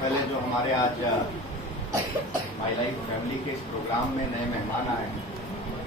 पहले जो हमारे आज माई लाइफ फैमिली के इस प्रोग्राम में नए मेहमान आए हैं,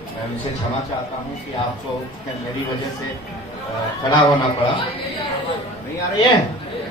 मैं उनसे क्षमा चाहता हूं कि आपको मेरी वजह से खड़ा होना पड़ा। नहीं आ रही है?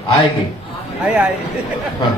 आएगी। हाँ।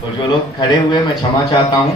तो जो लोग खड़े हुए, मैं क्षमा चाहता हूं।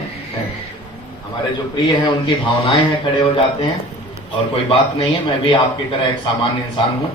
हमारे जो प्रिय हैं उनकी भावनाएं हैं, खड़े हो जाते हैं और कोई बात नहीं है, मैं भी आपकी तरह एक सामान्य इंसान हूं।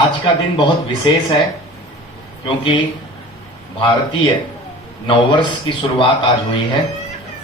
आज का दिन बहुत विशेष है क्योंकि भारतीय नववर्ष की शुरुआत आज हुई है,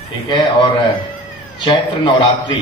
ठीक है। और चैत्र नवरात्रि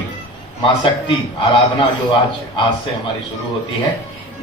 माँ शक्ति आराधना जो आज से हमारी शुरू होती है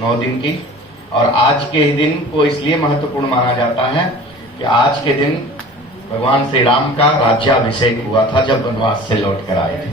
9 दिन की। और आज के ही दिन को इसलिए महत्वपूर्ण माना जाता है कि आज के दिन भगवान श्री राम का राज्याभिषेक हुआ था जब वनवास से लौट कर आए थे।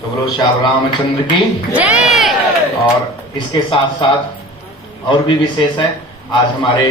तो बोलो श्याम रामचंद्र की जय। और इसके साथ साथ और भी विशेष है, आज हमारे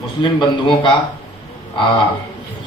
मुस्लिम बंधुओं का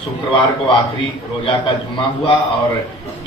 शुक्रवार को आखिरी रोजा का जुम्मा हुआ और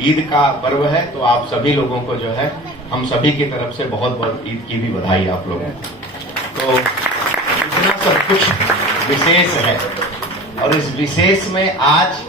ईद का पर्व है। तो आप सभी लोगों को जो है, हम सभी की तरफ से बहुत बहुत ईद की भी बधाई आप लोगों को। तो इतना सब कुछ विशेष है और इस विशेष में आज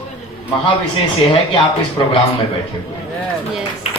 महाविशेष ये है कि आप इस प्रोग्राम में बैठे हुए हैं,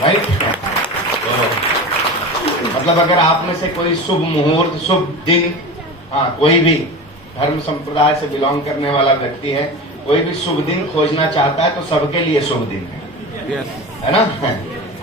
राइट। तो मतलब अगर आप में से कोई शुभ मुहूर्त, शुभ दिन, कोई भी धर्म संप्रदाय से बिलोंग करने वाला व्यक्ति है, कोई भी शुभ दिन खोजना चाहता है तो सबके लिए शुभ दिन है ना।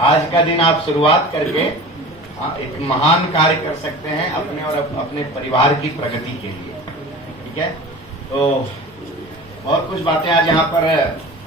आज का दिन आप शुरुआत करके एक महान कार्य कर सकते हैं अपने और अपने परिवार की प्रगति के लिए, ठीक है। तो और कुछ बातें आज यहाँ पर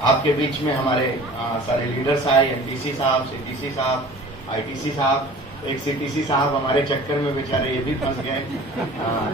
आपके बीच में हमारे सारे लीडर्स आए, एमडीसी साहब, सीटीसी साहब, आईटीसी साहब। एक सीटीसी साहब हमारे चक्कर में बेचारे ये भी फंस गए,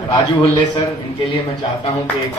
राजू हुल्ले सर। इनके लिए मैं चाहता हूं कि एक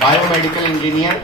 बायोमेडिकल इंजीनियर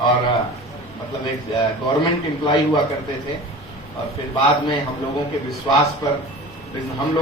और मतलब एक गवर्नमेंट एम्प्लॉय हुआ करते थे और फिर बाद में हम लोगों के विश्वास पर, हम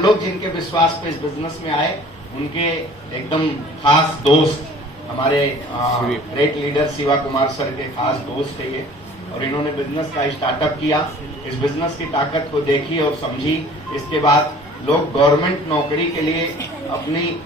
लोग जिनके विश्वास पे इस बिजनेस में आए, उनके एकदम खास दोस्त हमारे great leader Shiva Kumar sir के खास दोस्त थे ये। और इन्होंने बिजनेस का स्टार्टअप किया, इस बिजनेस की ताकत को देखी और समझी। इसके बाद लोग गवर्नमेंट नौकरी के लिए अपनी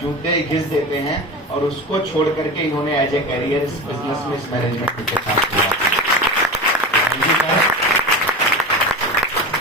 जूते घिस देते हैं और उसको छोड़ करके इन्होंने एज ए कैरियर इस बिजनेस में, इस मैनेजमेंट के साथ किया।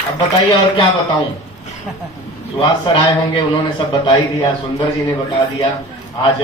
अब बताइए और क्या बताऊं। सुहास सर आए होंगे, उन्होंने सब बता ही दिया, सुंदर जी ने बता दिया। आज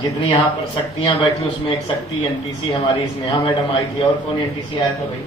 जितनी यहाँ पर शक्तियां बैठी उसमें एक शक्ति एनटीसी हमारी स्नेहा मैडम आई थी। और कौन एनटीसी आया था भाई?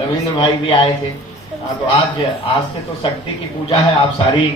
रविंद्र भाई भी आए थे। तो आज से तो शक्ति की पूजा है। आप सारी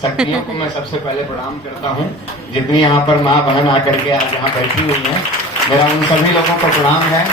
शक्तियों को मैं सबसे पहले प्रणाम करता हूँ, जितनी यहाँ पर माँ बहन आकर के आज यहाँ बैठी हुई है, मेरा उन सभी लोगों को प्रणाम है।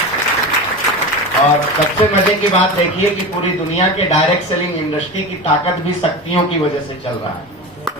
और सबसे मजे की बात देखिए कि पूरी दुनिया के डायरेक्ट सेलिंग इंडस्ट्री की ताकत भी शक्तियों की वजह से चल रहा है।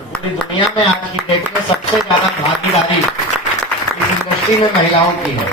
पूरी दुनिया में आज की डेट में सबसे ज्यादा भागीदारी इस इंडस्ट्री में महिलाओं की है।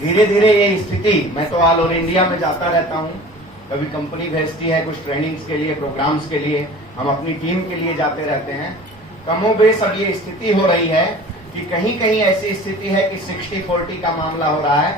धीरे धीरे ये स्थिति, मैं तो ऑल ओवर इंडिया में जाता रहता हूँ, कभी कंपनी भेजती है कुछ ट्रेनिंग्स के लिए, प्रोग्राम्स के लिए, हम अपनी टीम के लिए जाते रहते हैं। कमोबेश अब ये स्थिति हो रही है कि कहीं कहीं ऐसी स्थिति है कि 60-40 का मामला हो रहा है,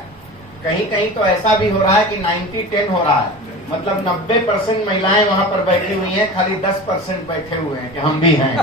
कहीं कहीं तो ऐसा भी हो रहा है कि 90-10 हो रहा है। मतलब 90% महिलाएं वहां पर बैठी हुई हैं, खाली 10% बैठे हुए हैं कि हम भी हैं।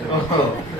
तो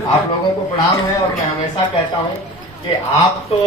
आप लोगों को प्रणाम है। और मैं हमेशा कहता हूं कि आप तो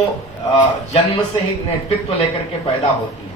जन्म से ही नेतृत्व लेकर के पैदा होती हैं।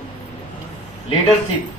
लीडरशिप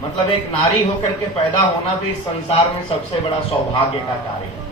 मतलब एक नारी होकर के पैदा होना भी संसार में सबसे बड़ा सौभाग्य का कार्य है,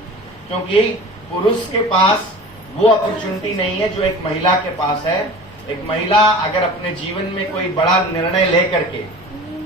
क्योंकि पुरुष के पास वो अपॉर्चुनिटी नहीं है जो एक महिला के पास है। एक महिला अगर अपने जीवन में कोई बड़ा निर्णय ले करके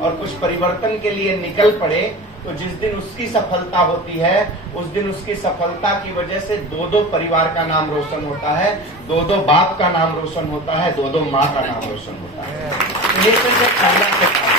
और कुछ परिवर्तन के लिए निकल पड़े, तो जिस दिन उसकी सफलता होती है, उस दिन उसकी सफलता की वजह से 2-2 परिवार का नाम रोशन होता है, 2-2 बाप का नाम रोशन होता है, 2-2 माँ का नाम रोशन होता है। तो ये सिर्फ एक महिला के पास।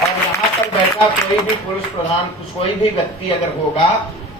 और यहाँ पर बैठा कोई भी पुरुष प्रधान कोई भी व्यक्ति अगर होगा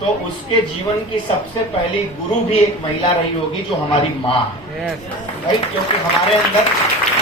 तो उसके जीवन की सबसे पहली गुरु भी एक महिला रही होगी, जो हमारी माँ है, राइट। क्योंकि हमारे अंदर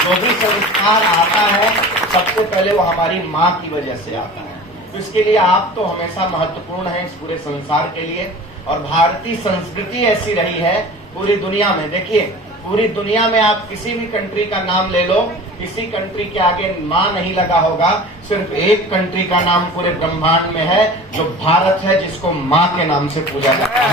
जो भी संस्कार आता है सबसे पहले वो हमारी माँ की वजह से आता है। तो इसके लिए आप तो हमेशा महत्वपूर्ण हैं इस पूरे संसार के लिए। और भारतीय संस्कृति ऐसी रही है पूरी दुनिया में। देखिए पूरी दुनिया में आप किसी भी कंट्री का नाम ले लो, किसी कंट्री के आगे माँ नहीं लगा होगा। सिर्फ एक कंट्री का नाम पूरे ब्रह्मांड में है जो भारत है, जिसको माँ के नाम से पूजा जाता है।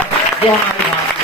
ये हमारी भारत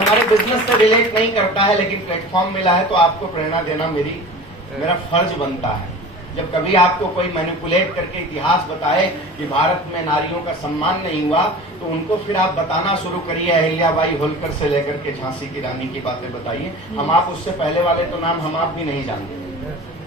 हमारे बिजनेस से रिलेट नहीं करता है, लेकिन प्लेटफॉर्म मिला है तो आपको प्रेरणा देना मेरा फर्ज बनता है। जब कभी आपको कोई मैनिपुलेट करके इतिहास बताए कि भारत में नारियों का सम्मान नहीं हुआ, तो उनको फिर आप बताना शुरू करिए, अहिल्याबाई होलकर से लेकर के झांसी की रानी की बातें बताइए। हम आप उससे पहले वाले तो नाम हम आप भी नहीं जानते,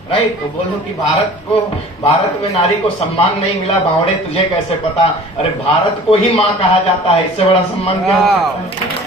राइट? तो बोलो कि भारत में नारी को सम्मान नहीं मिला, बावड़े तुझे कैसे पता? अरे भारत को ही माँ कहा जाता है, इससे बड़ा सम्मान क्या हो सकता है?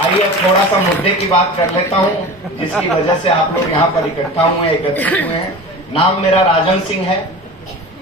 आइए थोड़ा सा मुद्दे की बात कर लेता हूँ, जिसकी वजह से आप लोग यहाँ पर इकट्ठा हुए हैं, एकत्रित हुए हैं। नाम मेरा राजन सिंह है।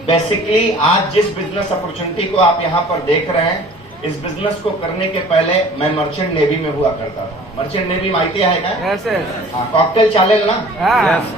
बेसिकली आज जिस बिजनेस अपॉर्चुनिटी को आप यहाँ पर देख रहे हैं, इस बिजनेस को करने के पहले मैं मर्चेंट नेवी में हुआ करता था। मर्चेंट नेवी माहिती है क्या? हाँ, कॉकटेल चालेल ना?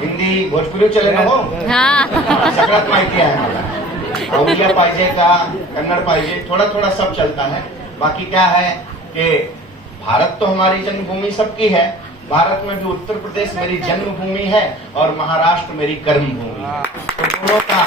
हिंदी भोजपुरी चले ना? हो सगळ्यात माहिती आहे मला। उड़िया पाहिजे का, कन्नड़ पाहिजे, थोड़ा थोड़ा सब चलता है। बाकी क्या है कि भारत तो हमारी जन्मभूमि सबकी है। भारत में भी उत्तर प्रदेश मेरी जन्मभूमि है और महाराष्ट्र मेरी कर्मभूमि है। तो दोनों का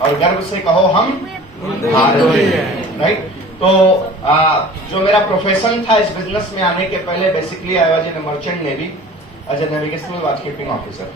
और गर्व से कहो हम भारतीय हैं, राइट? तो जो मेरा प्रोफेशन था इस बिजनेस में आने के पहले, basically I was in merchant navy as a navigational watch keeping officer.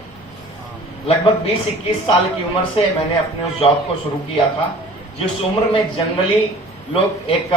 लगभग 20-21 साल की उम्र से मैंने अपने उस जॉब को शुरू किया था, जिस उम्र में जनरली लोग एक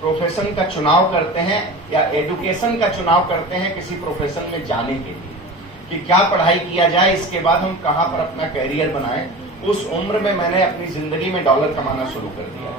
प्रोफेशन का चुनाव करते हैं या एजुकेशन का चुनाव करते हैं किसी प्रोफेशन में जाने के लिए, कि क्या पढ़ाई किया जाए, इसके बाद हम कहां पर अपना कैरियर बनाएं। उस उम्र में मैंने अपनी जिंदगी में डॉलर कमाना शुरू कर दिया।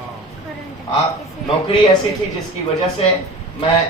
नौकरी ऐसी थी जिसकी वजह से मैं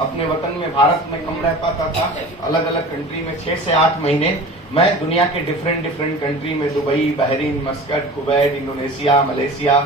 अपने वतन में भारत में कम रह पाता था। अलग अलग कंट्री में 6 से 8 महीने मैं दुनिया के डिफरेंट कंट्री में, Dubai, Bahrain, Muscat, Kuwait, Indonesia, Malaysia,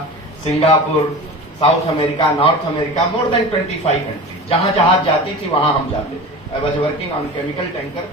Singapore, south America, north America, more than 25 country, जहां जहाज जाती थी वहां हम जाते थे। I was working on chemical tanker.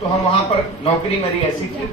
तो हम वहां पर, नौकरी मेरी ऐसी थी,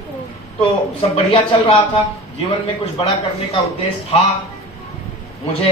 तो सब बढ़िया चल रहा था। जीवन में कुछ बड़ा करने का उद्देश्य था, मुझे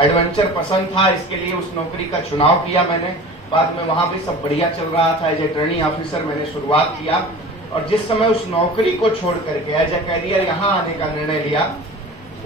एडवेंचर पसंद था, इसके लिए उस नौकरी का चुनाव किया मैंने। बाद में वहां भी सब बढ़िया चल रहा था। एज ए ट्रेनिंग ऑफिसर मैंने शुरुआत किया, और जिस समय उस नौकरी को छोड़ करके एज ए कैरियर यहाँ आने का निर्णय लिया,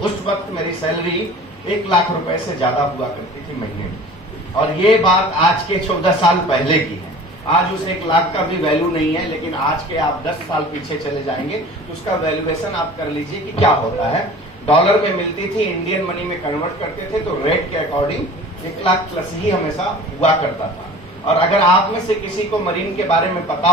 उस वक्त मेरी सैलरी 1 लाख रुपए से ज्यादा हुआ करती थी महीने में। और ये बात आज के 14 साल पहले की है। आज उस 1 लाख का भी वैल्यू नहीं है, लेकिन आज के आप 10 साल पीछे चले जाएंगे तो उसका वैल्यूएशन आप कर लीजिए कि क्या होता है। डॉलर में मिलती थी, इंडियन मनी में कन्वर्ट करते थे तो रेट के अकॉर्डिंग 1 लाख प्लस ही हमेशा हुआ करता था। और अगर आप में से किसी को मरीन के बारे में पता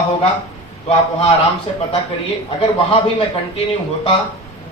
होगा तो आप वहां आराम से पता करिए। अगर वहां भी मैं कंटिन्यू होता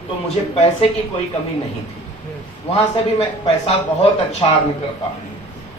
तो मुझे पैसे की कोई कमी नहीं थी, वहां से भी मैं पैसा बहुत अच्छा अर्न करता हूँ।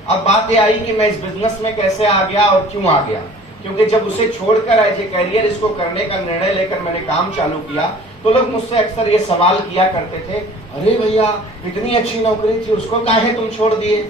अब बात ये आई कि मैं इस बिजनेस में कैसे आ गया और क्यों आ गया, क्योंकि जब उसे छोड़कर एज ए कैरियर इसको करने का निर्णय लेकर मैंने काम चालू किया, तो लोग मुझसे अक्सर ये सवाल किया करते थे, अरे भैया इतनी अच्छी नौकरी थी, उसको काहे तुम छोड़ दिए?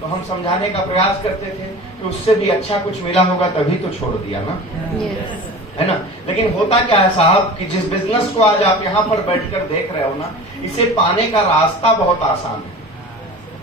तो हम समझाने का प्रयास करते थे कि उससे भी अच्छा कुछ मिला होगा तभी तो छोड़ दिया ना, है ना। लेकिन होता क्या है साहब कि जिस बिजनेस को आज आप यहाँ पर बैठकर देख रहे हो ना, इसे पाने का रास्ता बहुत आसान है।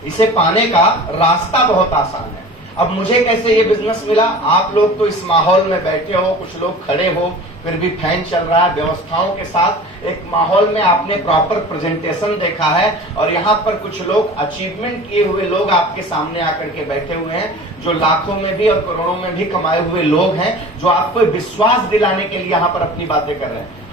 इसे पाने का रास्ता बहुत आसान है। अब मुझे कैसे ये बिजनेस मिला? आप लोग तो इस माहौल में बैठे हो, कुछ लोग खड़े हो, फिर भी फैन चल रहा है, व्यवस्थाओं के साथ एक माहौल में आपने प्रॉपर प्रेजेंटेशन देखा है, और यहाँ पर कुछ लोग अचीवमेंट किए हुए लोग आपके सामने आकर के बैठे हुए हैं, जो लाखों में भी और करोड़ों में भी कमाए हुए लोग हैं, जो आपको विश्वास दिलाने के लिए यहाँ पर अपनी बातें कर रहे हैं।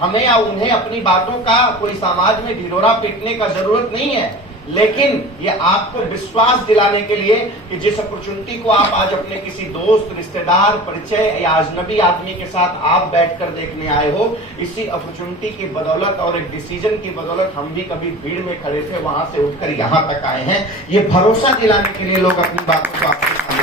हमें या उन्हें अपनी बातों का कोई समाज में ढिढोरा पीटने का जरूरत नहीं है, लेकिन ये आपको विश्वास दिलाने के लिए कि जिस अपॉर्चुनिटी को आप आज अपने किसी दोस्त, रिश्तेदार, परिचय या अजनबी आदमी के साथ आप बैठकर देखने आए हो, इसी अपॉर्चुनिटी की बदौलत और एक डिसीजन की बदौलत हम भी कभी भीड़ में खड़े थे, वहां से उठकर यहाँ तक आए हैं। ये भरोसा दिलाने के लिए लोग अपनी बातों को आपके सामने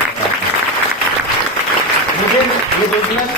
बताते हैं। मुझे ये बिजनेस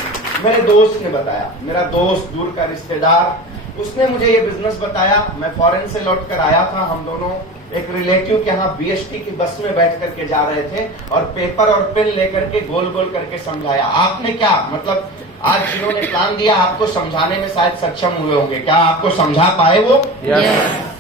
मेरे दोस्त ने बताया, मेरा दोस्त, दूर का रिश्तेदार, उसने मुझे ये बिजनेस बताया। मैं फॉरेन से लौट कर आया था, हम दोनों एक रिलेटिव के यहाँ बीएसटी की बस में बैठ करके जा रहे थे, और पेपर और पेन लेकर के गोल गोल करके समझाया। आपने क्या मतलब आज जिन्होंने प्लान दिया आपको समझाने में शायद सक्षम हुए होंगे। क्या आपको समझा पाए वो?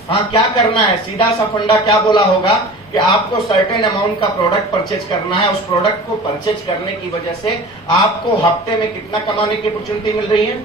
हाँ, क्या करना है? सीधा सा फंडा क्या बोला होगा कि आपको सर्टेन अमाउंट का प्रोडक्ट परचेज करना है। उस प्रोडक्ट को परचेज करने की वजह से आपको हफ्ते में कितना कमाने की अपॉर्चुनिटी मिल रही है?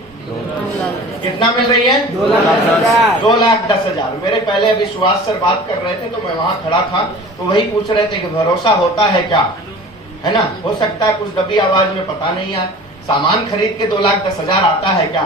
कितना मिल रही है? 2,10,000। मेरे पहले अभी सुहास सर बात कर रहे थे तो मैं वहां खड़ा था, तो वही पूछ रहे थे कि भरोसा होता है क्या, है ना? हो सकता है कुछ दबी आवाज में, पता नहीं यार, सामान खरीद के 2,10,000 आता है क्या,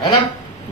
है ना?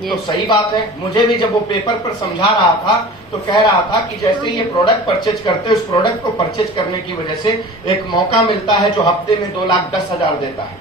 तो सही बात है। मुझे भी जब वो पेपर पर समझा रहा था तो कह रहा था कि जैसे ये प्रोडक्ट परचेज करते हैं, उस प्रोडक्ट को परचेज करने की वजह से एक मौका मिलता है जो हफ्ते में 2,10,000 देता है।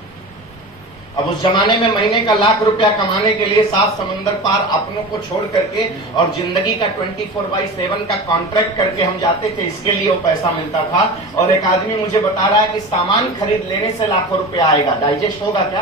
अब उस जमाने में महीने का ₹1,00,000 कमाने के लिए 7 समंदर पार अपनों को छोड़ करके और जिंदगी का 24/7 का कॉन्ट्रैक्ट करके हम जाते थे, इसके लिए वो पैसा मिलता था। और एक आदमी मुझे बता रहा है कि सामान खरीद लेने से लाखों रुपया आएगा, डाइजेस्ट होगा क्या?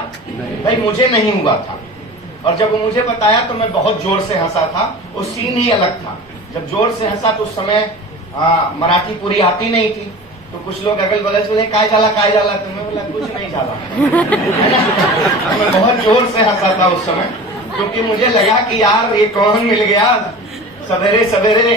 भाई मुझे नहीं हुआ था, और जब वो मुझे बताया तो मैं बहुत जोर से हंसा था। वो सीन ही अलग था। जब जोर से हंसा तो उस समय मराठी पूरी आती नहीं थी, तो कुछ लोग अगल बगल से काय जाला तो मैं बोला कुछ नहीं जाला। मैं बहुत जोर से हंसा था उस समय, क्योंकि मुझे लगा कि यार ये कौन मिल गया सवेरे सवेरे।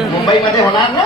मुंबई मध्ये होणार ना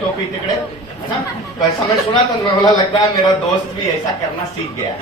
टोपी तिकडे, है ना? तो ऐसा मैं सुना तो मैं बोला लगता है मेरा दोस्त भी ऐसा करना सीख गया।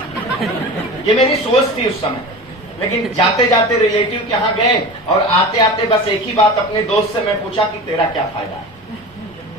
ये मेरी सोच थी उस समय। लेकिन जाते जाते रिलेटिव के यहाँ गए और आते आते बस एक ही बात अपने दोस्त से मैं पूछा कि तेरा क्या फायदा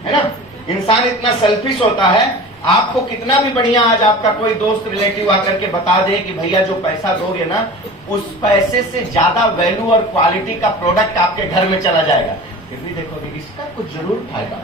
है ना? इंसान इतना सेल्फिश होता है। आपको कितना भी बढ़िया आज आपका कोई दोस्त रिलेटिव आकर के बता दे कि भैया जो पैसा दोगे ना, उस पैसे से ज्यादा वैल्यू और क्वालिटी का प्रोडक्ट आपके घर में चला जाएगा, फिर भी देखोगे इसका कुछ जरूर फायदा।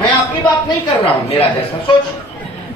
मैं अपनी बात नहीं कर रहा हूँ, मेरा जैसा सोच,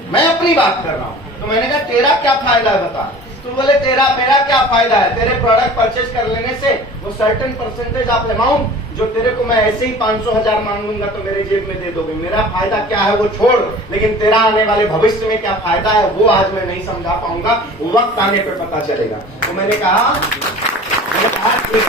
मैं अपनी बात कर रहा हूँ। तो मैंने कहा तेरा क्या फायदा है बता? तो बोले तेरा मेरा क्या फायदा है? तेरे प्रोडक्ट परचेज कर लेने से वो सर्टेन परसेंटेज ऑफ अमाउंट जो तेरे को मैं ऐसे ही 500,000 मांग लूंगा तो मेरे जेब में दे दोगे। मेरा फायदा क्या है वो छोड़, लेकिन तेरा आने वाले भविष्य में क्या फायदा है वो आज मैं नहीं समझा पाऊंगा, वक्त आने पे पता चलेगा। तो मैंने कहा ठीक है।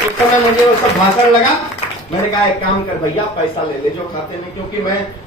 उस समय मुझे वो सब भाषण लगा। मैंने कहा एक काम कर भैया, पैसा ले ले जो खाते में, क्योंकि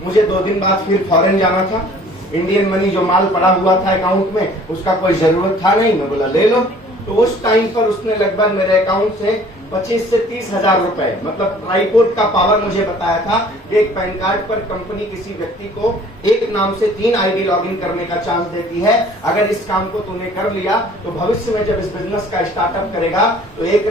मुझे 2 दिन बाद फिर फॉरेन जाना था। इंडियन मनी जो माल पड़ा हुआ था अकाउंट में, उसका कोई जरूरत था नहीं। मैं बोला ले लो। तो उस टाइम पर उसने लगभग मेरे अकाउंट से 25 से 30,000 रुपए, मतलब ट्राइपोर्ट का पावर मुझे बताया था कि एक पैन कार्ड पर कंपनी किसी व्यक्ति को एक नाम से 3 आईडी लॉगिन करने का चांस देती है। अगर इस काम को तूने कर लिया तो भविष्य में जब इस बिजनेस का स्टार्टअप करेगा तो एक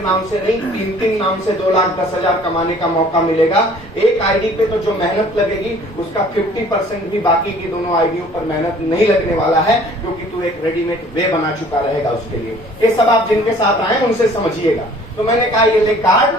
नाम से नहीं 3 नाम से 2,10,000 कमाने का मौका मिलेगा। एक आईडी पे तो जो मेहनत लगेगी उसका 50% भी बाकी की दोनों आईडियों पर मेहनत नहीं लगने वाला है, क्योंकि तू एक रेडीमेड वे बना चुका रहेगा उसके लिए। ये सब आप जिनके साथ आए उनसे समझिएगा। तो मैंने कहा ये ले कार्ड।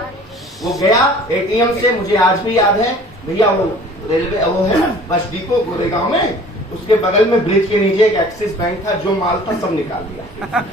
वो गया एटीएम से, मुझे आज भी याद है भैया, वो रेलवे वो है बस डिपो गोरेगांव में, उसके बगल में ब्रिज के नीचे एक एक्सिस बैंक था, जो माल था सब निकाल दिया।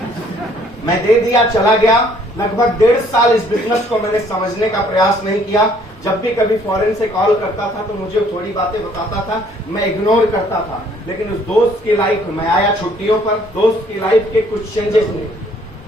मैं दे दिया, चला गया। लगभग 1.5 साल इस बिजनेस को मैंने समझने का प्रयास नहीं किया। जब भी कभी फॉरेन से कॉल करता था तो मुझे थोड़ी बातें बताता था, मैं इग्नोर करता था। लेकिन उस दोस्त की लाइफ में आया छुट्टियों पर, दोस्त की लाइफ के कुछ चेंजेस ने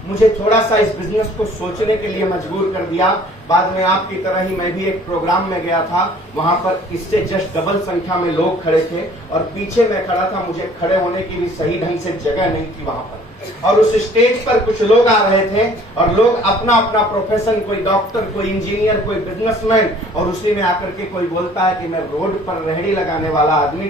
मुझे थोड़ा सा इस बिजनेस को सोचने के लिए मजबूर कर दिया। बाद में आपकी तरह ही मैं भी एक प्रोग्राम में गया था, वहां पर इससे जस्ट डबल संख्या में लोग खड़े थे और पीछे मैं खड़ा था। मुझे खड़े होने की भी सही ढंग से जगह नहीं थी वहां पर, और उस स्टेज पर कुछ लोग आ रहे थे और लोग अपना अपना प्रोफेशन, कोई डॉक्टर, कोई इंजीनियर, कोई बिजनेसमैन, और उसी में आकर के कोई बोलता है कि मैं रोड पर रेहड़ी लगाने वाला आदमी,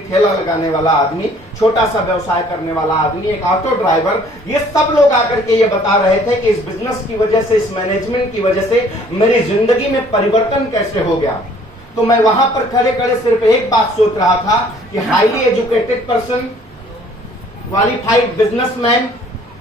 ठेला लगाने वाला आदमी, छोटा सा व्यवसाय करने वाला आदमी, एक ऑटो ड्राइवर, ये सब लोग आकर के ये बता रहे थे कि इस बिजनेस की वजह से, इस मैनेजमेंट की वजह से मेरी जिंदगी में परिवर्तन कैसे हो गया। तो मैं वहां पर खड़े खड़े सिर्फ एक बात सोच रहा था कि highly educated person, qualified businessman,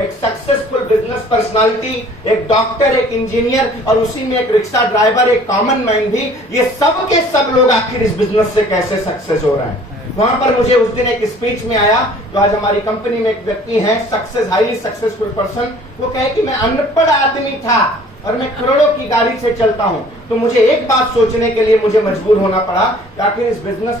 एक सक्सेसफुल बिजनेस पर्सनालिटी, एक डॉक्टर, एक इंजीनियर, और उसी में एक रिक्शा ड्राइवर, एक कॉमन मैन भी, ये सब के सब लोग आखिर इस बिजनेस से कैसे सक्सेस हो रहे हैं। वहां पर मुझे उस दिन एक स्पीच में आया, तो आज हमारी कंपनी में एक व्यक्ति है, सक्सेस, हाईली सक्सेसफुल पर्सन, वो कहे कि मैं अनपढ़ आदमी था और मैं करोड़ों की गाड़ी से चलता हूं। तो मुझे एक बात सोचने के लिए मुझे मजबूर होना पड़ा कि आखिर इस बिजनेस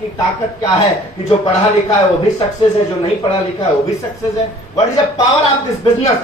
की ताकत क्या है कि जो पढ़ा लिखा है वो भी सक्सेस है, जो नहीं पढ़ा लिखा है वो भी सक्सेस है। What is the power of this business?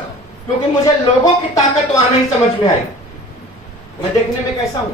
क्योंकि मुझे लोगों की ताकत वहां नहीं समझ में आई। मैं देखने में कैसा हूं?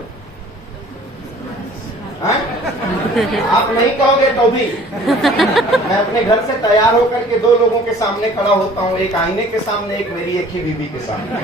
आप नहीं कहोगे तो भी मैं अपने घर से तैयार होकर के 2 लोगों के सामने खड़ा होता हूँ, एक आईने के सामने, एक मेरी एक ही बीबी के सामने,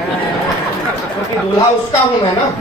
क्योंकि दूल्हा उसका हूँ मैं ना।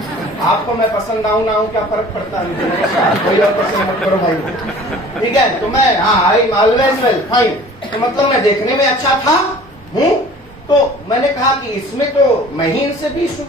आपको मैं पसंद आऊं ना आऊं क्या फर्क पड़ता है, कोई और पसंद मत करो भाई, ठीक है। तो मैं आई ऑलवेज वेल फाइन, तो मतलब मैं देखने में अच्छा था हूँ, तो मैंने कहा कि इसमें तो मैं ही इनसे 20 हूँ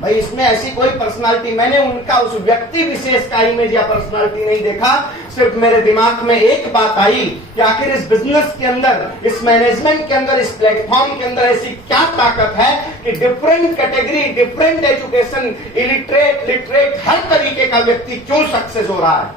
भाई, इसमें ऐसी कोई पर्सनालिटी, मैंने उनका उस व्यक्ति विशेष का इमेज या पर्सनालिटी नहीं देखा, सिर्फ मेरे दिमाग में एक बात आई कि आखिर इस बिजनेस के अंदर, इस मैनेजमेंट के अंदर, इस प्लेटफॉर्म के अंदर ऐसी क्या ताकत है कि different category, different education, illiterate, literate, हर तरीके का व्यक्ति क्यों सक्सेस हो रहा है।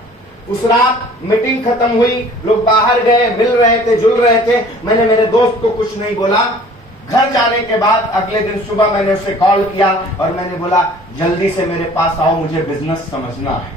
उस रात मीटिंग खत्म हुई, लोग बाहर गए, मिल रहे थे, जुल रहे थे, मैंने मेरे दोस्त को कुछ नहीं बोला। घर जाने के बाद अगले दिन सुबह मैंने उसे कॉल किया और मैंने बोला जल्दी से मेरे पास आओ, मुझे बिजनेस समझना है।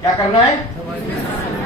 क्या करना है?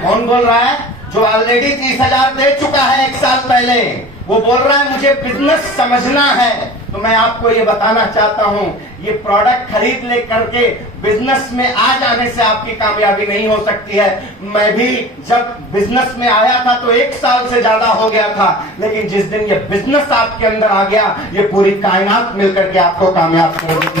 कौन बोल रहा है? जो ऑलरेडी 30,000 दे चुका है 1 साल पहले, वो बोल रहा है मुझे बिजनेस समझना है। तो मैं आपको ये बताना चाहता हूं, ये प्रोडक्ट खरीद ले करके बिजनेस में आ जाने से आपकी कामयाबी नहीं हो सकती है। मैं भी जब बिजनेस में आया था तो 1 साल से ज्यादा हो गया था, लेकिन जिस दिन ये बिजनेस आपके अंदर आ गया, ये पूरी कायनात मिलकर के आपको कामयाब करेगी।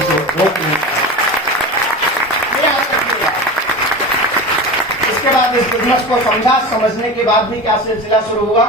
इसके बाद इस बिजनेस को समझा, समझने के बाद भी क्या सिलसिला शुरू हुआ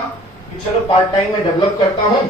कि चलो पार्ट टाइम में डेवलप करता हूं,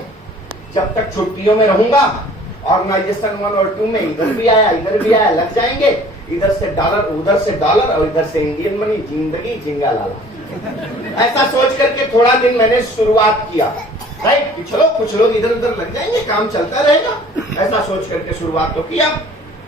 जब तक छुट्टियों में रहूंगा। ऑर्गेनाइजेशन 1 और 2 में इधर भी आया, इधर भी आया, लग जाएंगे, इधर से डॉलर, उधर से डॉलर और इधर से इंडियन मनी, जिंदगी झिंगा लाला। ऐसा सोच करके थोड़ा दिन मैंने शुरुआत किया, राइट, चलो कुछ लोग इधर उधर लग जाएंगे, काम चलता रहेगा, ऐसा सोच करके शुरुआत तो किया।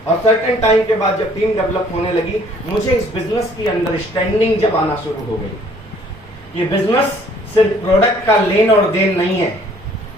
और सर्टेन टाइम के बाद जब टीम डेवलप होने लगी, मुझे इस बिजनेस की अंडरस्टैंडिंग जब आना शुरू हो गई। ये बिजनेस सिर्फ प्रोडक्ट का लेन और देन नहीं है।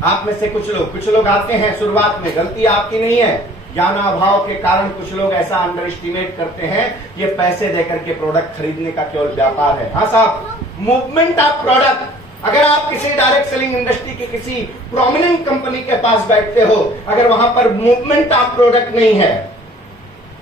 आप में से कुछ लोग आते हैं शुरुआत में, गलती आपकी नहीं है, ज्ञान अभाव के कारण कुछ लोग ऐसा अंडर एस्टिमेट करते हैं ये पैसे देकर के प्रोडक्ट खरीदने का केवल व्यापार है। हाँ साहब, मूवमेंट ऑफ प्रोडक्ट। अगर आप किसी डायरेक्ट सेलिंग इंडस्ट्री की किसी प्रोमिनेंट कंपनी के पास बैठते हो, अगर वहां पर मूवमेंट ऑफ प्रोडक्ट नहीं है,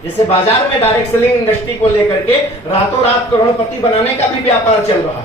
जैसे बाजार में डायरेक्ट सेलिंग इंडस्ट्री को लेकर के रातों रात करोड़पति बनाने का भी व्यापार चल रहा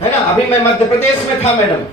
है ना। अभी मैं मध्य प्रदेश में था मैडम,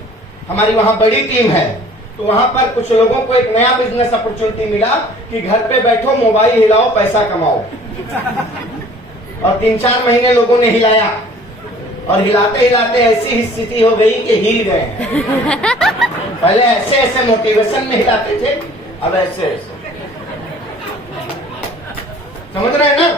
हमारी वहां बड़ी टीम है, तो वहां पर कुछ लोगों को एक नया बिजनेस अपॉर्चुनिटी मिला कि घर पे बैठो, मोबाइल हिलाओ, पैसा कमाओ। और 3-4 महीने लोगों ने हिलाया और हिलाते हिलाते ऐसी स्थिति हो गई कि हिल गए हैं। पहले ऐसे ऐसे मोटिवेशन में हिलाते थे, अब ऐसे ऐसे, समझ रहे हैं ना।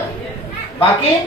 बाकी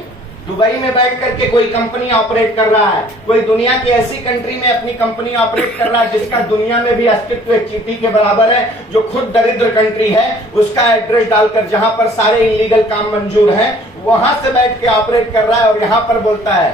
दुबई में बैठ करके कोई कंपनी ऑपरेट कर रहा है, कोई दुनिया की ऐसी कंट्री में अपनी कंपनी ऑपरेट कर रहा है जिसका दुनिया में भी अस्तित्व एक चींटी के बराबर है, जो खुद दरिद्र कंट्री है, उसका एड्रेस डालकर जहां पर सारे इलीगल काम मंजूर हैं, वहां से बैठ के ऑपरेट कर रहा है। और यहाँ पर बोलता है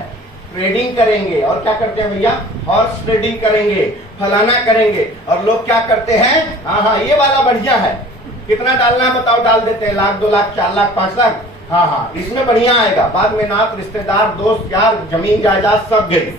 ट्रेडिंग करेंगे, और क्या करते हैं भैया, हॉर्स ट्रेडिंग करेंगे, फलाना करेंगे। और लोग क्या करते हैं, हाँ ये वाला बढ़िया है, कितना डालना है बताओ, डाल देते हैं, 1 लाख 2 लाख 4 लाख 5 लाख, हाँ इसमें बढ़िया आएगा। बाद में नात, रिश्तेदार, दोस्त यार, जमीन जायदाद सब गई।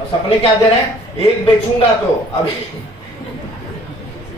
और सपने क्या दे रहे हैं, एक बेचूंगा तो अभी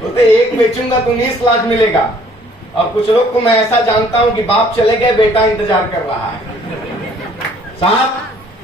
बोलते एक बेचूंगा तो 19 लाख मिलेगा। और कुछ लोग को मैं ऐसा जानता हूं कि बाप चले गए, बेटा इंतजार कर रहा है। साहब,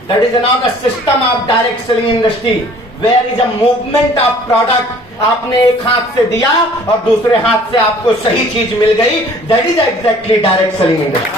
that is not a system of direct selling industry, where is a movement of product. आपने एक हाथ से दिया और दूसरे हाथ से आपको सही चीज मिल गई, that is exactly direct selling industry.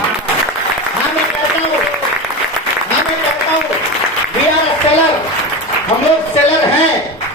हाँ मैं कहता हूँ वी आर अ सेलर, हम लोग सेलर हैं।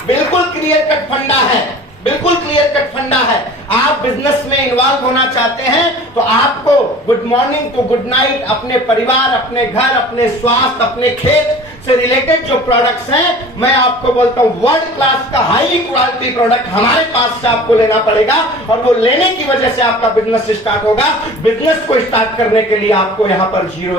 बिल्कुल क्लियर कट फंडा है, बिल्कुल क्लियर कट फंडा है। आप बिजनेस में इन्वॉल्व होना चाहते हैं तो आपको good morning to good night, अपने परिवार, अपने घर, अपने स्वास्थ्य, अपने खेत से रिलेटेड जो प्रोडक्ट्स हैं, मैं आपको बोलता हूं वर्ल्ड क्लास का हाई क्वालिटी प्रोडक्ट हमारे पास से आपको लेना पड़ेगा। और वो लेने की वजह से आपका बिजनेस स्टार्ट होगा। बिजनेस को स्टार्ट करने के लिए आपको यहां पर 0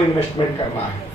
इन्वेस्टमेंट करना है।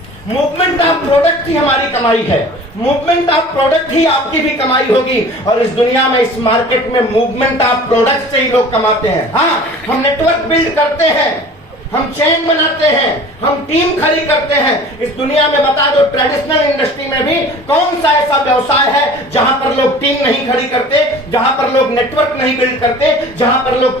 मूवमेंट ऑफ प्रोडक्ट ही हमारी कमाई है, मूवमेंट ऑफ प्रोडक्ट ही आपकी भी कमाई होगी। और इस दुनिया में, इस मार्केट में मूवमेंट ऑफ प्रोडक्ट से ही लोग कमाते हैं। हाँ, हम नेटवर्क बिल्ड करते हैं, हम चेन बनाते हैं, हम टीम खड़ी करते हैं। इस दुनिया में बता दो, ट्रेडिशनल इंडस्ट्री में भी कौन सा ऐसा व्यवसाय है जहां पर लोग टीम नहीं खड़ी करते, जहां पर लोग नेटवर्क नहीं बिल्ड करते, जहां पर लोग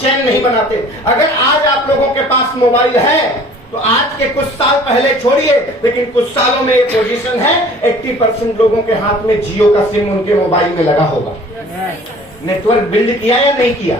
चेन नहीं बनाते। अगर आज आप लोगों के पास मोबाइल है तो आज के कुछ साल पहले छोड़िए, लेकिन कुछ सालों में ये पोजीशन है 80% लोगों के हाथ में जियो का सिम उनके मोबाइल में लगा होगा। नेटवर्क बिल्ड किया या नहीं किया?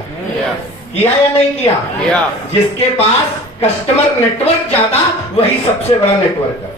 किया या नहीं किया? जिसके पास कस्टमर नेटवर्क ज्यादा वही सबसे बड़ा नेटवर्क है।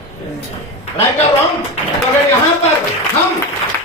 राइट और रॉन्ग? तो अगर यहाँ पर हम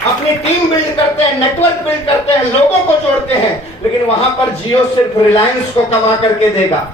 अपनी टीम बिल्ड करते हैं, नेटवर्क बिल्ड करते हैं, लोगों को जोड़ते हैं, लेकिन वहां पर जियो सिर्फ रिलायंस को कमा करके देगा,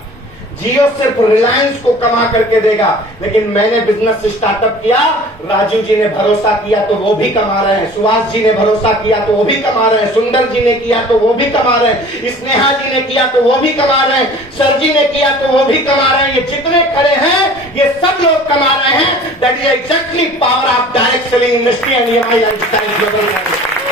जियो सिर्फ रिलायंस को कमा करके देगा। लेकिन मैंने बिजनेस स्टार्टअप किया, राजू जी ने भरोसा किया तो वो भी कमा रहे हैं, सुभाष जी ने भरोसा किया तो वो भी कमा रहे हैं, सुंदर जी ने किया तो वो भी कमा रहे हैं, स्नेहा जी ने किया तो वो भी कमा रहे हैं, सर जी ने किया तो वो भी कमा रहे हैं। ये जितने खड़े हैं ये सब लोग कमा रहे हैं। That is exactly power of direct selling industry and EMI lifestyle global.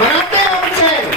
बनाते हैं हम चेन,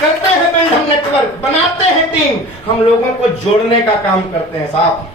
करते हैं बिल्ड हम नेटवर्क, बनाते हैं टीम, हम लोगों को जोड़ने का काम करते हैं साहब।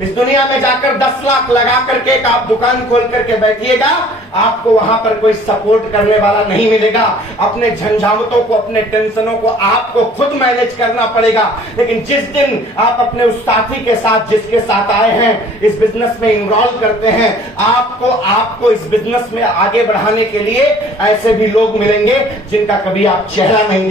इस दुनिया में जाकर 10 लाख लगा करके एक आप दुकान खोल करके बैठिएगा, आपको वहां पर कोई सपोर्ट करने वाला नहीं मिलेगा। अपने झंझावतों को, अपने टेंशनों को आपको खुद मैनेज करना पड़ेगा। लेकिन जिस दिन आप अपने उस साथी के साथ, जिसके साथ आए हैं, इस बिजनेस में इन्वॉल्व करते हैं, आपको इस बिजनेस में आगे बढ़ाने के लिए ऐसे भी लोग मिलेंगे जिनका कभी आप चेहरा नहीं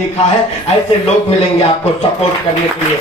दिखा है। ऐसे लोग मिलेंगे आपको सपोर्ट करने के लिए।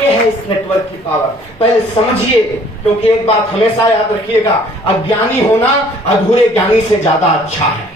ये है इस नेटवर्क की पावर। पहले समझिए, क्योंकि एक बात हमेशा याद रखिएगा, अज्ञानी होना अधूरे ज्ञानी से ज्यादा अच्छा है।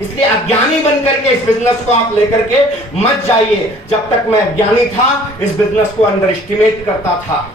इसलिए अज्ञानी बनकर के इस बिजनेस को आप लेकर के मत जाइए। जब तक मैं अज्ञानी था इस बिजनेस को अंडर एस्टिमेट करता था।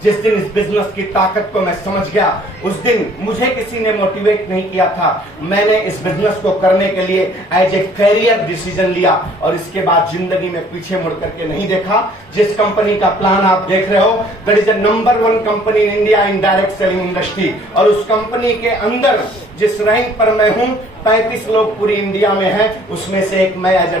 जिस दिन इस बिजनेस की ताकत को मैं समझ गया, उस दिन मुझे किसी ने मोटिवेट नहीं किया था। मैंने इस बिजनेस को करने के लिए एज ए कैरियर डिसीजन लिया और इसके बाद जिंदगी में पीछे मुड़ करके नहीं देखा। जिस कंपनी का प्लान आप देख रहे हो, that is the number 1 company in India in direct selling industry. और उस कंपनी के अंदर जिस रैंक पर मैं हूं, 35 लोग पूरी इंडिया में हैं, उसमें से एक मैं एज ए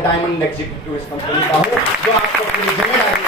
डायमंड एग्जीक्यूटिव इस कंपनी का हूं, जो आपको पूरी जिम्मेदारी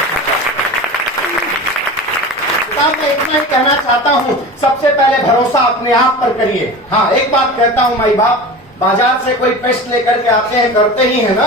मैं इतना ही कहना चाहता हूं। सबसे पहले भरोसा अपने आप पर करिए। हाँ, एक बात कहता हूं माई बाप, बाजार से कोई पेस्ट लेकर के आते हैं, करते ही है ना,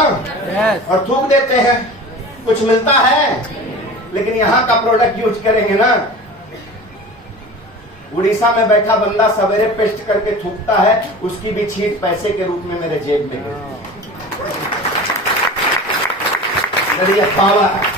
और थूक देते हैं, कुछ मिलता है। लेकिन यहाँ का प्रोडक्ट यूज करेंगे ना, उड़ीसा में बैठा बंदा सवेरे पेस्ट करके थूकता है, उसकी भी छीट पैसे के रूप में मेरे जेब में गई। पावर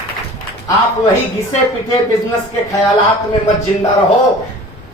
आप वही घिसे पिटे बिजनेस के ख्यालात में मत जिंदा रहो।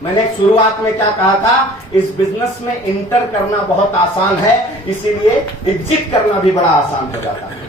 मैंने शुरुआत में क्या कहा था, इस बिजनेस में इंटर करना बहुत आसान है, इसीलिए एग्जिट करना भी बड़ा आसान हो जाता है।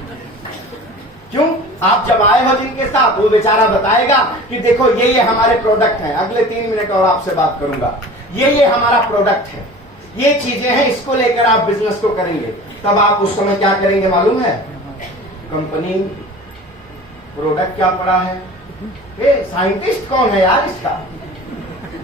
क्यों? आप जब आए हो जिनके साथ, वो बेचारा बताएगा कि देखो ये हमारे प्रोडक्ट हैं, अगले 3 मिनट और आपसे बात करूंगा, ये हमारा प्रोडक्ट है, ये चीजें हैं, इसको लेकर आप बिजनेस को करेंगे। तब आप उस समय क्या करेंगे मालूम है? कंपनी प्रोडक्ट क्या पड़ा है, ये साइंटिस्ट कौन है यार इसका,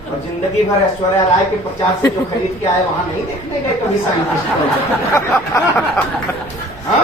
और जिंदगी भर ऐश्वर्या राय के 50 से जो खरीद के आए वहां नहीं देखने गए कभी साइंटिस्ट। हाँ?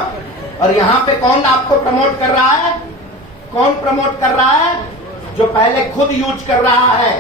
और यहाँ पे कौन आपको प्रमोट कर रहा है? कौन प्रमोट कर रहा है? जो पहले खुद यूज कर रहा है,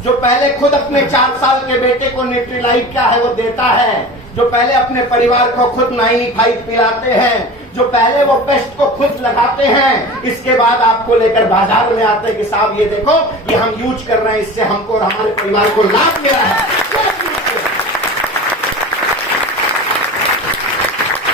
जो पहले खुद अपने 4 साल के बेटे को न्यूट्रीलाइट क्या है वो देता है, जो पहले अपने परिवार को खुद 95 पिलाते हैं, जो पहले वो पेस्ट को खुद लगाते हैं, इसके बाद आपको लेकर बाजार में आते हैं कि साहब ये देखो, ये हम यूज कर रहे हैं, इससे हमको और हमारे परिवार को लाभ मिला है।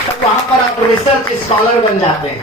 तो वहां पर आप रिसर्च स्कॉलर बन जाते हैं।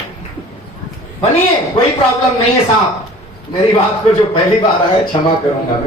बनिए, कोई प्रॉब्लम नहीं है साहब। मेरी बात को जो पहली बार आया क्षमा करूंगा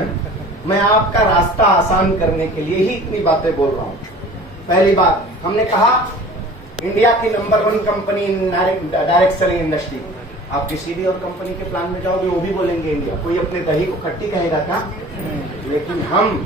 मैं आपका रास्ता आसान करने के लिए ही इतनी बातें बोल रहा हूं। पहली बात, हमने कहा इंडिया की number 1 company in direct selling industry. आप किसी भी और कंपनी के प्लान में जाओगे वो भी बोलेंगे इंडिया, कोई अपने दही को खट्टी कहेगा क्या? लेकिन हम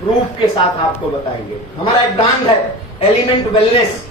प्रूफ के साथ आपको बताएंगे। हमारा एक ब्रांड है एलिमेंट वेलनेस।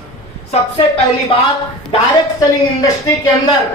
सबसे पहली बात, डायरेक्ट सेलिंग इंडस्ट्री के अंदर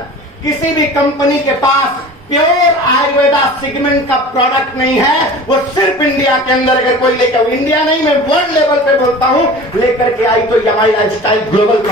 किसी भी कंपनी के पास प्योर आयुर्वेदा सेगमेंट का प्रोडक्ट नहीं है, वो सिर्फ इंडिया के अंदर अगर कोई लेकर, इंडिया नहीं मैं वर्ल्ड लेवल पे बोलता हूं, लेकर के आई तो यमाई लाइफस्टाइल ग्लोबल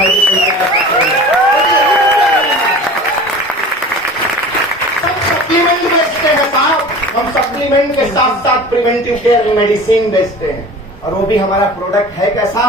सप्लीमेंट बेचते हैं साहब, हम सप्लीमेंट के साथ साथ प्रिवेंटिव केयर मेडिसिन बेचते हैं, और वो भी हमारा प्रोडक्ट है कैसा,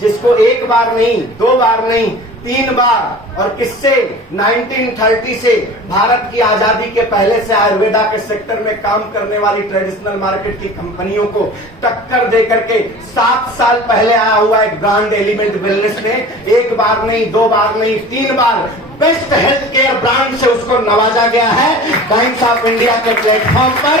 जिसको एक बार नहीं, दो बार नहीं, 3 बार, और किससे 1930 से भारत की आजादी के पहले से आयुर्वेदा के सेक्टर में काम करने वाली ट्रेडिशनल मार्केट की कंपनियों को टक्कर दे करके 7 साल पहले आया हुआ एक ब्रांड एलिमेंट वेलनेस ने एक बार नहीं, 2 बार नहीं, 3 बार बेस्ट हेल्थ केयर ब्रांड से उसको नवाजा गया है। टाइम्स ऑफ इंडिया के प्लेटफॉर्म पर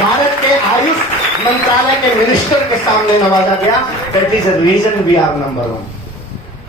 भारत के आयुष मंत्रालय के मिनिस्टर के सामने नवाजा गया। That is reason we are number 1।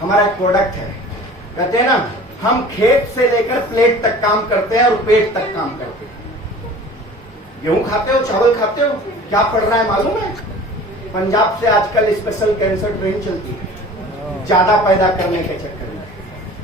हमारा एक प्रोडक्ट है, कहते हैं ना, हम खेत से लेकर प्लेट तक काम करते हैं और पेट तक काम करते हैं। गेहूं खाते हो, चावल खाते हो, क्या पड़ रहा है मालूम है? पंजाब से आजकल स्पेशल कैंसर ट्रेन चलती है ज्यादा पैदा करने के चक्कर में।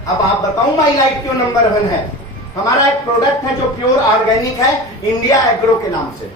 अब आप बताऊं माई लाइफ क्यों नंबर 1 है? हमारा एक प्रोडक्ट है जो प्योर ऑर्गेनिक है, इंडिया एग्रो के नाम से।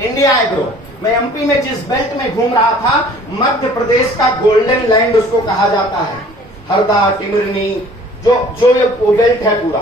इंडिया एग्रो, मैं एमपी में जिस बेल्ट में घूम रहा था, मध्य प्रदेश का गोल्डन लैंड उसको कहा जाता है, हरदा, टिमरनी, जो ये वो बेल्ट है पूरा।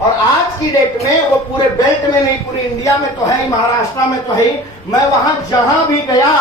और आज की डेट में वो पूरे बेल्ट में नहीं, पूरी इंडिया में तो है ही, महाराष्ट्र में तो है ही। मैं वहां जहां भी गया,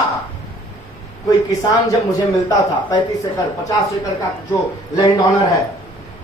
कोई किसान जब मुझे मिलता था, 35 एकड़ 50 एकड़ का जो लैंड ऑनर है,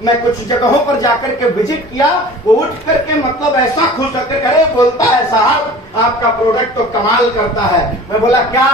मैं कुछ जगहों पर जाकर के विजिट किया, वो उठ करके मतलब ऐसा खुश होकर करे, बोलता है साहब आपका प्रोडक्ट तो कमाल करता है। मैं बोला क्या?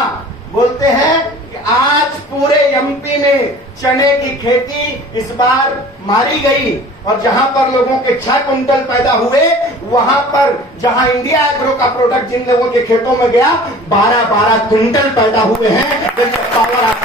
बोलते हैं कि आज पूरे एमपी में चने की खेती इस बार मारी गई, और जहां पर लोगों के 6 कुंटल पैदा हुए, वहां पर जहां इंडिया एग्रो का प्रोडक्ट जिन लोगों के खेतों में गया, 12-12 कुंटल पैदा हुए हैं। पावर आप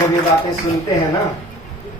जब ये बातें सुनते हैं ना,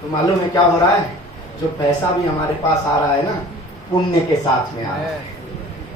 तो मालूम है क्या हो रहा है? जो पैसा भी हमारे पास आ रहा है ना, पुण्य के साथ में आ रहा है।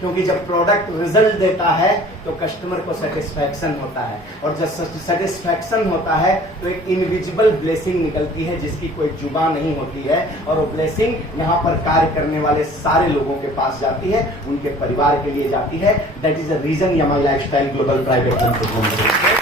क्योंकि जब प्रोडक्ट रिजल्ट देता है तो कस्टमर को सेटिस्फैक्शन होता है, और जब सेटिस्फैक्शन होता है तो एक इनविजिबल ब्लेसिंग निकलती है जिसकी कोई जुबान नहीं होती है, और वो ब्लेसिंग यहाँ पर कार्य करने वाले सारे लोगों के पास जाती है, उनके परिवार के लिए जाती है। दैट इज द रीजन यमाई lifestyle global private limited.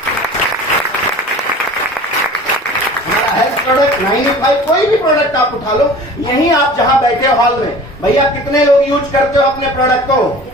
Health product 95, कोई भी प्रोडक्ट आप उठा लो, यहीं आप जहां बैठे हॉल में, भैया कितने लोग यूज करते हो अपने प्रोडक्ट को?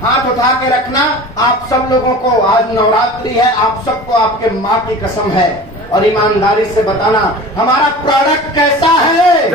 हाथ उठा के रखना। आप सब लोगों को, आज नवरात्रि है, आप सबको आपके माँ की कसम है, और ईमानदारी से बताना हमारा प्रोडक्ट कैसा है।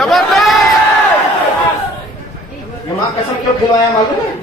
ये माँ कसम क्यों खिलवाया मालूम है?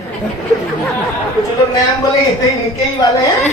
कुछ लोग नया बोले इनके ही वाले हैं।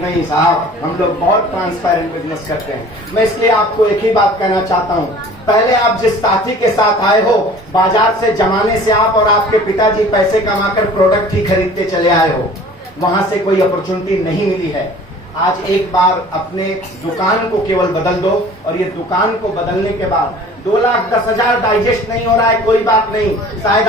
नहीं साहब, हम लोग बहुत ट्रांसपेरेंट बिजनेस करते हैं। मैं इसलिए आपको एक ही बात कहना चाहता हूँ, पहले आप जिस साथी के साथ आए हो, बाजार से जमाने से आप और आपके पिताजी पैसे कमाकर प्रोडक्ट ही खरीदते चले आए हो, वहां से कोई अपॉर्चुनिटी नहीं मिली है। आज एक बार अपने दुकान को केवल बदल दो, और ये दुकान को बदलने के बाद 2,10,000 डाइजेस्ट नहीं हो रहा है, कोई बात नहीं, शायद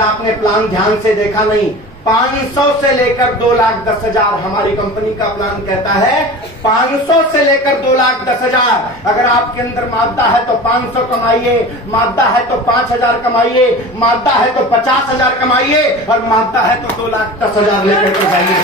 आपने प्लान ध्यान से देखा नहीं। 500 से लेकर 2,10,000 हमारी कंपनी का प्लान कहता है। 500 से लेकर 2,10,000। अगर आपके अंदर मादा है तो 500 कमाइए, मादा है तो 5,000 कमाइए, मादा है तो 50,000 कमाइए, और मादा है तो 2,10,000 लेकर के जाइए।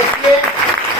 इसलिए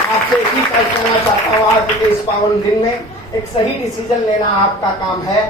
आपसे एक ही कहना चाहता हूँ, आज के इस पावन दिन में एक सही डिसीजन लेना आपका काम है।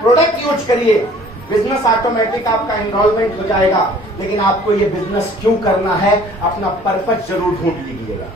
प्रोडक्ट यूज करिए, बिजनेस ऑटोमेटिक आपका इन्वॉल्वमेंट हो जाएगा, लेकिन आपको ये बिजनेस क्यों करना है, अपना पर्पज जरूर ढूंढ लीजिएगा।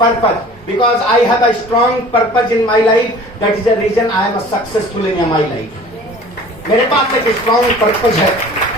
Purpose, because I have a strong purpose in my life, that is the reason I am successful in my life. मेरे पास एक स्ट्रॉन्ग पर्पज है,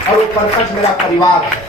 और वो पर्पज मेरा परिवार है,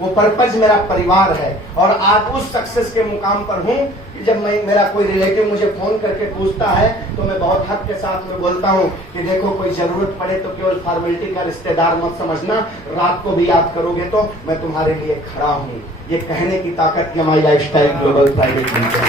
वो पर्पज मेरा परिवार है। और आज उस सक्सेस के मुकाम पर हूं कि जब मेरा कोई रिलेटिव मुझे फोन करके पूछता है, तो मैं बहुत हक के साथ में बोलता हूं कि देखो, कोई जरूरत पड़े तो केवल फॉर्मेलिटी का रिश्तेदार मत समझना, रात को भी याद करोगे तो मैं तुम्हारे लिए खड़ा हूं। ये कहने की ताकत हमारी lifestyle global private limited.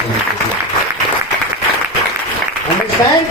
Understand?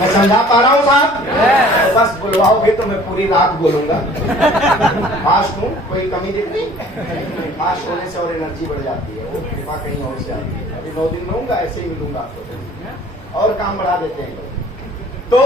मैं समझा पा रहा हूँ साहब? तो बस बुलवाओगे तो मैं पूरी रात बोलूंगा। फास्ट हूँ, कोई कमी दिख नहीं। फास्ट होने से और एनर्जी बढ़ जाती है, वो कृपा कहीं और से आती है। अभी 9 दिन रहूंगा, ऐसे ही मिलूंगा आपको। और काम बढ़ा देते हैं लोग। तो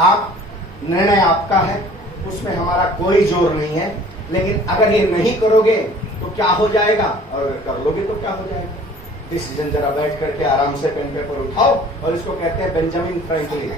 आप, निर्णय आपका है, उसमें हमारा कोई जोर नहीं है, लेकिन अगर ये नहीं करोगे तो क्या हो जाएगा, और अगर कर लोगे तो क्या हो जाएगा। डिसीजन जरा बैठ करके आराम से पेन पेपर उठाओ, और इसको कहते हैं बेंजामिन फ्रैंकलिन,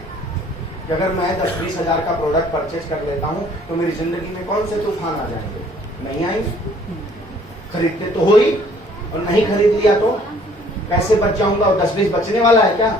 कि अगर मैं 10-20 हजार का प्रोडक्ट परचेज कर लेता हूं तो मेरी जिंदगी में कौन से तूफान आ जाएंगे, नहीं आएंगे। खरीदते तो हो ही, और नहीं खरीद लिया तो पैसे बच जाऊंगा, और 10-20 बचने वाला है क्या?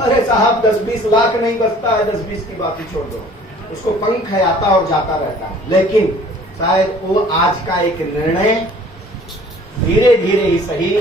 अरे साहब 10-20 लाख नहीं बचता है, 10-20 की बात ही छोड़ दो, उसको पंख है, आता और जाता रहता है। लेकिन शायद वो आज का एक निर्णय धीरे धीरे ही सही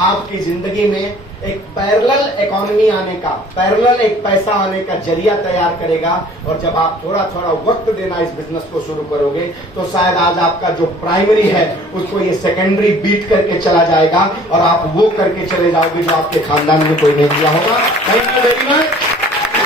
आपकी जिंदगी में एक पैरेलल इकोनॉमी आने का, पैरेलल एक पैसा आने का जरिया तैयार करेगा। और जब आप थोड़ा थोड़ा वक्त देना इस बिजनेस को शुरू करोगे तो शायद आज आपका जो प्राइमरी है उसको ये सेकेंडरी बीट करके चला जाएगा, और आप वो करके चले जाओगे जो आपके खानदान में कोई नहीं किया होगा। Thank you very much.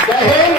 जय हिंद।